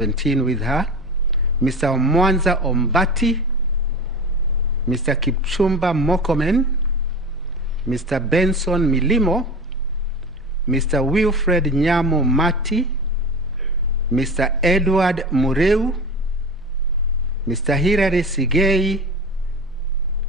17 with her, Mr. Mwanza Ombati, Mr. Kipchumba Mokomen, Mr. Benson Milimo, Mr. Wilfred Nyamo Mati, Mr. Edward Mureu, Mr. Hilary Sigei,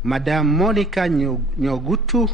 Madam Monica Nyogutu,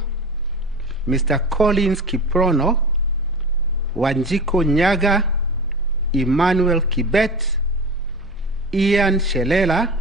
Mr. Collins Kiprono, Wanjiko Nyaga, Emmanuel Kibet, Ian Shelela,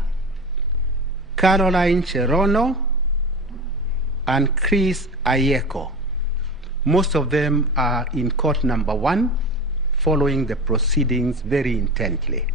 Caroline Cherono, and Chris Ayeko. Most of them are in court number 1, following the proceedings very intently.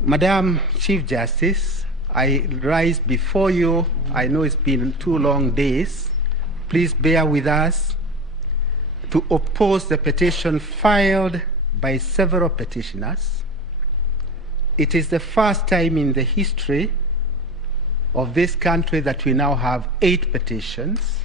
Madam Chief Justice, I rise before you. I know it's been 2 long days. Please bear with us to oppose the petition filed by several petitioners. It is the first time in the history of this country that we now have 8 petitions.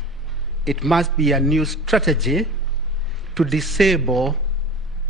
It must be a new strategy to disable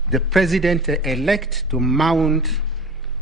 the president-elect to mount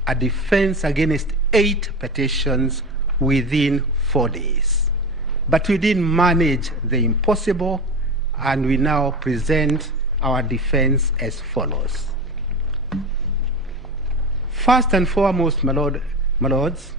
a defense against 8 petitions within 4 days. But we didn't manage the impossible, and we now present our defense as follows. First and foremost, my lords,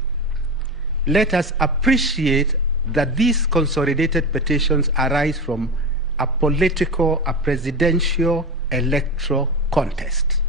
let us appreciate that these consolidated petitions arise from a presidential electoral contest.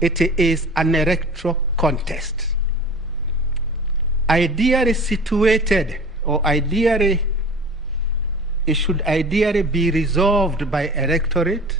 It is an electoral contest. Ideally situated, or it should ideally be resolved by electorate,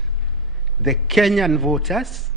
the Kenyan voters,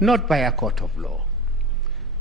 not by a court of law.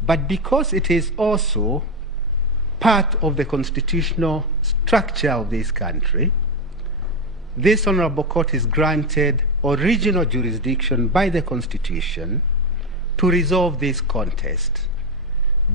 But because it is also part of the constitutional structure of this country, this honorable court is granted original jurisdiction by the Constitution to resolve this contest.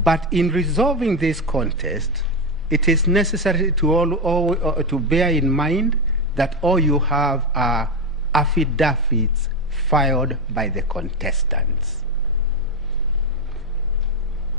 But in resolving this contest, it is necessary to bear in mind that all you have are affidavits filed by the contestants.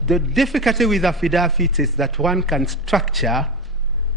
The difficulty with affidavits is that one can structure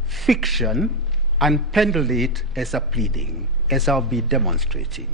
fiction and peddle it as a pleading, as I'll be demonstrating.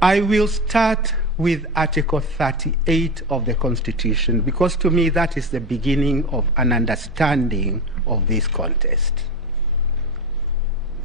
I will start with Article 38 of the Constitution, because to me that is the beginning of an understanding of this contest.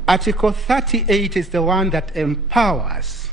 Article 38 is the one that empowers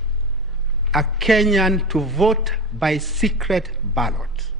a Kenyan to vote by secret ballot.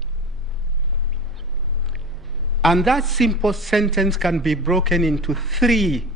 And that simple sentence can be broken into 3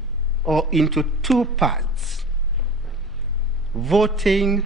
or into 2 parts. Voting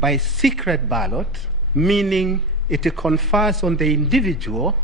by secret ballot, meaning it confers on the individual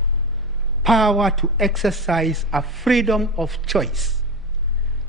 power to exercise a freedom of choice,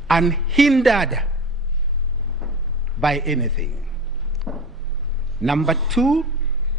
unhindered by anything. Number 2,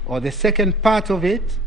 or the second part of it,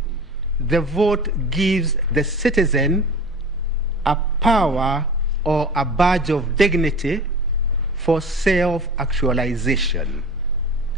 the vote gives the citizen a power or a badge of dignity for self-actualization.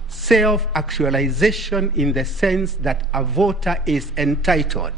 Self-actualization in the sense that a voter is entitled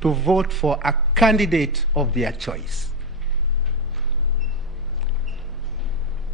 to vote for a candidate of their choice.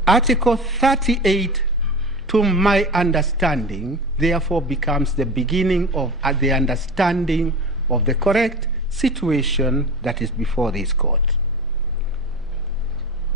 Article 38, to my understanding, therefore becomes the beginning of the understanding of the correct situation that is before this court.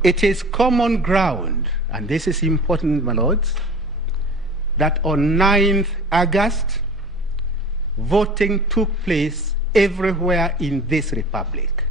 It is common ground, and this is important, my lords, that on 9th August, voting took place everywhere in this republic.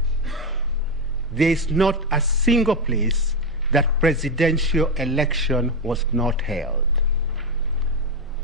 There is not a single place that presidential election was not held.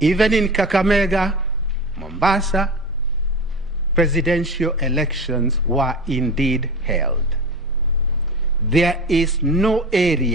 Even in Kakamega, Mombasa, presidential elections were indeed held. There is no area